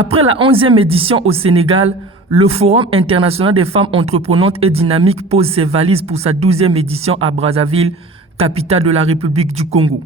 Après la 11e édition au Sénégal, le Forum international des femmes entreprenantes et dynamiques pose ses valises pour sa 12e édition à Brazzaville, capitale de la République du Congo.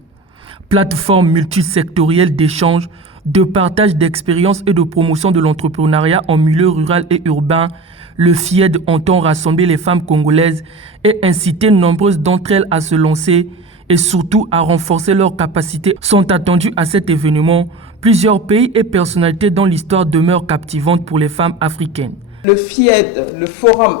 Plateforme multisectorielle d'échange, de partage d'expériences et de promotion de l'entrepreneuriat en milieu rural et urbain, le FIED entend rassembler les femmes congolaises et inciter nombreuses d'entre elles à se lancer et surtout à renforcer leurs capacités. Sont attendus à cet événement plusieurs pays et personnalités dont l'histoire demeure captivante pour les femmes africaines. Le FIED, le Forum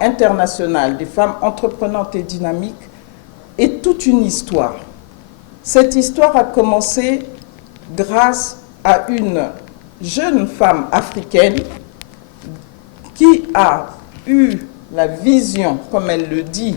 international des femmes entreprenantes et dynamiques, est toute une histoire. Cette histoire a commencé grâce à une jeune femme africaine qui a eu la vision, comme elle le dit,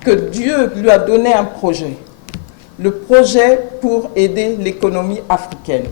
que Dieu lui a donné un projet. Le projet pour aider l'économie africaine.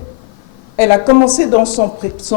Elle a commencé dans son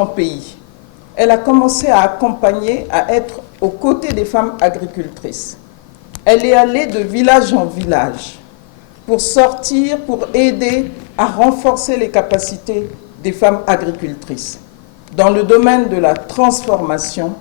pays. Elle a commencé à accompagner, à être aux côtés des femmes agricultrices. Elle est allée de village en village pour sortir, pour aider à renforcer les capacités des femmes agricultrices. Dans le domaine de la transformation,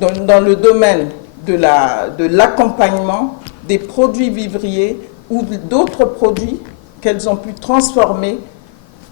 dans le domaine de l'accompagnement des produits vivriers ou d'autres produits qu'elles ont pu transformer,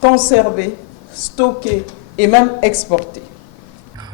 conserver, stocker et même exporter.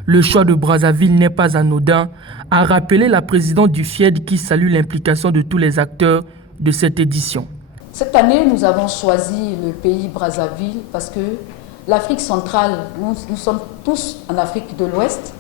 Le choix de Brazzaville n'est pas anodin, a rappelé la présidente du FIED qui salue l'implication de tous les acteurs de cette édition. Cette année, nous avons choisi le pays Brazzaville parce que l'Afrique centrale, nous sommes tous en Afrique de l'Ouest,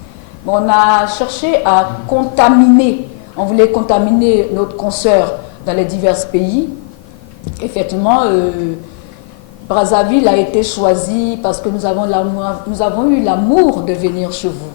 mais on a cherché à contaminer, on voulait contaminer notre consoeur dans les divers pays. Effectivement, Brazzaville a été choisi parce que nous avons eu l'amour de venir chez vous,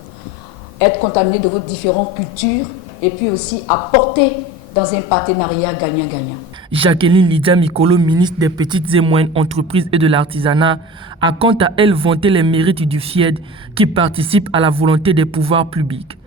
être contaminé de vos différentes cultures et puis aussi apporter dans un partenariat gagnant-gagnant. Jacqueline Lydia Mikolo, ministre des Petites et Moyennes Entreprises et de l'Artisanat, a quant à elle vanté les mérites du FIED qui participe à la volonté des pouvoirs publics.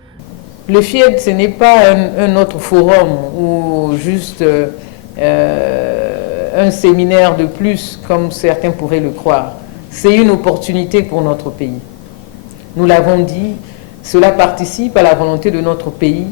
Le FIED, ce n'est pas un autre forum ou juste un séminaire de plus, comme certains pourraient le croire. C'est une opportunité pour notre pays. Nous l'avons dit, cela participe à la volonté de notre pays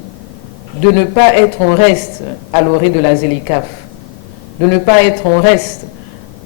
de ne pas être en reste à l'orée de la ZLECAf, de ne pas être en reste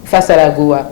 face à la Goa,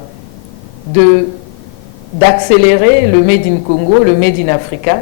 d'accélérer le Made in Congo, le Made in Africa.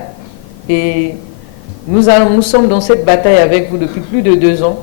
Et nous sommes dans cette bataille avec vous depuis plus de 2 ans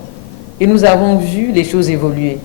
et nous avons vu les choses évoluer.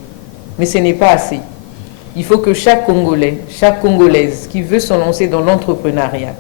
Mais ce n'est pas assez. Il faut que chaque Congolais, chaque Congolaise qui veut se lancer dans l'entrepreneuriat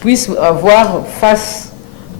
puisse avoir face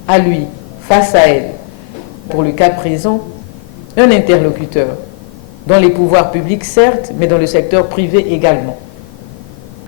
à lui, face à elle, pour le cas présent, un interlocuteur, dans les pouvoirs publics certes, mais dans le secteur privé également.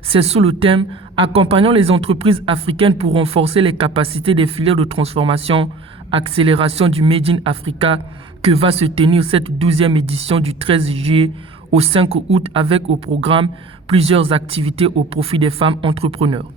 C'est sous le thème « Accompagnons les entreprises africaines pour renforcer les capacités des filières de transformation, accélération du Made in Africa » que va se tenir cette 12e édition du 13 juillet au 5 août avec au programme plusieurs activités au profit des femmes entrepreneurs.